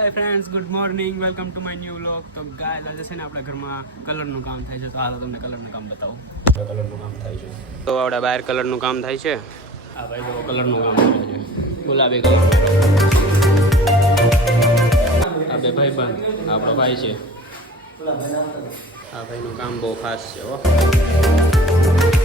Hi friends, good morning, welcome to my new vlog. તો guys આજે છે ને આપણા ઘરમાં કલરનું કામ થાય છે, તો હાલો તમને કલરનું કામ બતાવું. કલરનું કામ થાય છે તો આપણા બહાર કલરનું કામ થાય છે. આ ભાઈ જો કલરનું કામ કરે છે, ગુલાબી કલર. આ બે ભાઈ બંધ આપણો ભાઈ છે. આ ભાઈનું કામ બહુ ફાસ્ટ છે હો.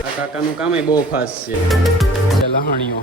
આ કાકાનું કામ બહુ ફાસ્ટ છે. લહાણીઓ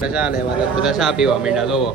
ચા લેવા બધા ચા પીવા માંડ્યા જોવો.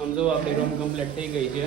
આમ જો આપણી રૂમ કમ્પ્લીટ થઈ ગઈ છે.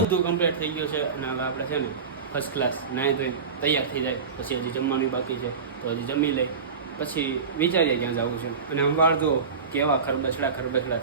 બધું કમ્પ્લીટ થઈ ગયું છે અને હવે આપણે છે ને ફર્સ્ટ ક્લાસ નાહી ધોઈ તૈયાર થઈ જાય. પછી હજી જમવાનું બાકી છે તો હજી જમી લઈ, પછી વિચારીએ ક્યાં જવું છે. અને અંબાર જો કેવા ખરબચડા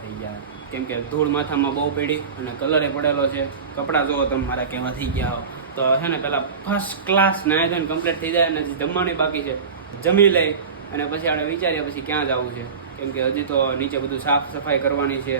થઈ ગયા, કેમ કે ધૂળ માથામાં બહુ પડી અને કલરે પડેલો છે. કપડાં જોવો તમે મારા કેવા થઈ ગયા. તો છે ને પહેલાં ફર્સ્ટ ક્લાસ નાહી ધોઈને કમ્પ્લીટ થઈ જાય અને હજી જમવાની બાકી છે, જમી લઈ અને પછી આપણે વિચારીએ પછી ક્યાં જવું છે. કેમ કે હજી તો નીચે બધું સાફ સફાઈ કરવાની છે,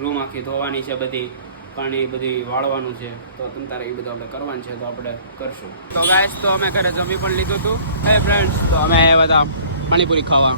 રૂમ આખી ધોવાની છે, બધી પાણી બધી વાળવાનું છે. તો તમ તારે એ બધું આપણે કરવાનું છે, તો આપણે કરશું. તો ગાઈસ તો અમે ઘરે જમી પણ લીધું હતું. હે ફ્રેન્ડ્સ, તો અમે આવ્યા હતા પાણીપુરી ખાવા.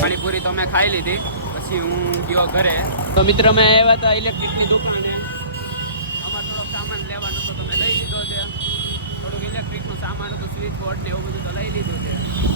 પાણીપુરી તો અમે ખાઈ લીધી, પછી હું ગયો ઘરે. તો મિત્ર અમે આવ્યા હતા ઇલેક્ટ્રિકની દુકાને. અમારે થોડોક સામાન લેવાનો હતો તો મેં લઈ લીધો છે. થોડુંક ઇલેક્ટ્રિકનું સામાન હતું, સ્વિચ બોર્ડ ને એવું બધું તો લઈ લીધું છે.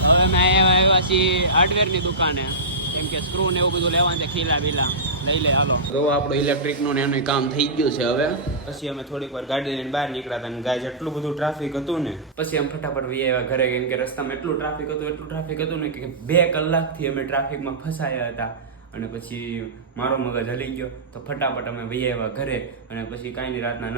હવે અમે આવ્યા છીએ હાર્ડવેરની દુકાને, કેમ કે સ્ક્રૂ ને એવું બધું લેવાનું છે, ખીલા બીલા લઈ લે. હાલો જો આપણું ઇલેક્ટ્રિકનું ને એનું કામ થઈ ગયું છે. હવે પછી અમે થોડીક વાર ગાડી લઈને બહાર નીકળ્યા હતા અને ગાય જેટલું બધું ટ્રાફિક હતું ને, પછી અમે ફટાફટ વી આવ્યા ઘરે. કેમ કે રસ્તામાં એટલું ટ્રાફિક હતું ને કે 2 કલાકથી અમે ટ્રાફિકમાં ફસાયા હતા. અને પછી મારો મગજ હલી ગયો તો ફટાફટ અમે વી આવ્યા ઘરે. અને પછી કાંઈ નહીં, રાતના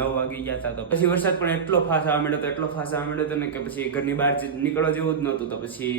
9 વાગી ગયા હતા. તો પછી વરસાદ પણ એટલો ફાસ્ટ આવવા માંડ્યો હતો ને કે પછી ઘરની બહાર નીકળવા જેવું જ નહોતું. તો પછી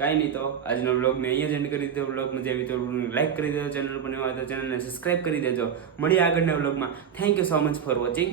કાંઈ નહીં, તો આજનો વ્લોગને અહીંયા જ એન્ડ કરી દીધો. વ્લોગ મજા આવી તો લાઈક કરી દેજો, ચેનલ પર નવા હોય તો ચેનલને સબસ્ક્રાઈબ કરી દેજો. મળીએ આગળના વ્લોગમાં. Thank you so much for watching.